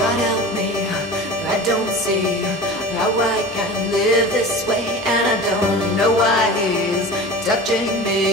God help me, I don't see how I can live this way, and I don't know why he's touching me.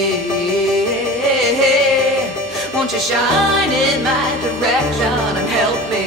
Won't you shine in my direction and help me?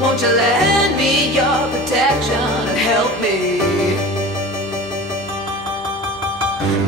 Won't you lend me your protection and help me?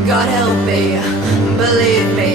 God help me, believe me,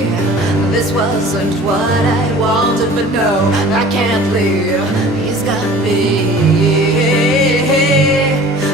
this wasn't what I wanted, but no, I can't leave, he's got me.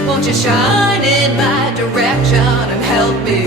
Won't you shine in my direction and help me?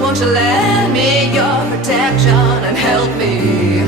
Won't you lend me your protection and help me?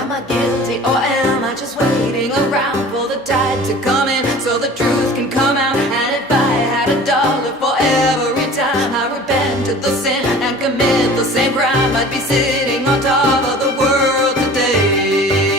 Am I guilty or am I just waiting around for the tide to come in so the truth can come out? And if I had $1 for every time I repented the sin and commit the same crime, I'd be sitting on top of the world today.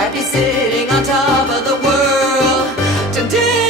I'd be sitting on top of the world today.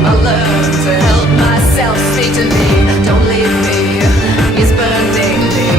I'll learn to help myself, speak to me, don't leave me, it's burning me.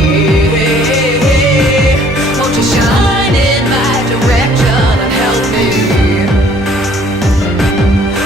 Won't you shine in my direction and help me?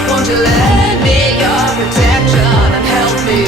Won't you lend me your protection and help me?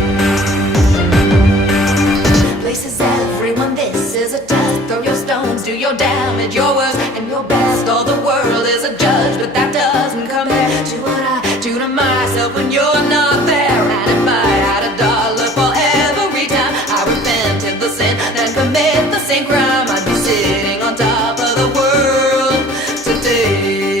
Places everyone, this is a test. Throw your stones, do your damage, your worst and your best. All the world is a judge, but that doesn't compare to what I do to myself when you're not there. And if I had $1 for every time I repented the sin and commit the same crime, I'd be sitting on top of the world today.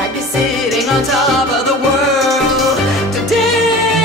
I'd be sitting on top of the world today.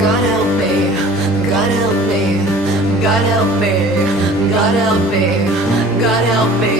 God help me, God help me, God help me, God help me, God help me,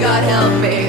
God help me.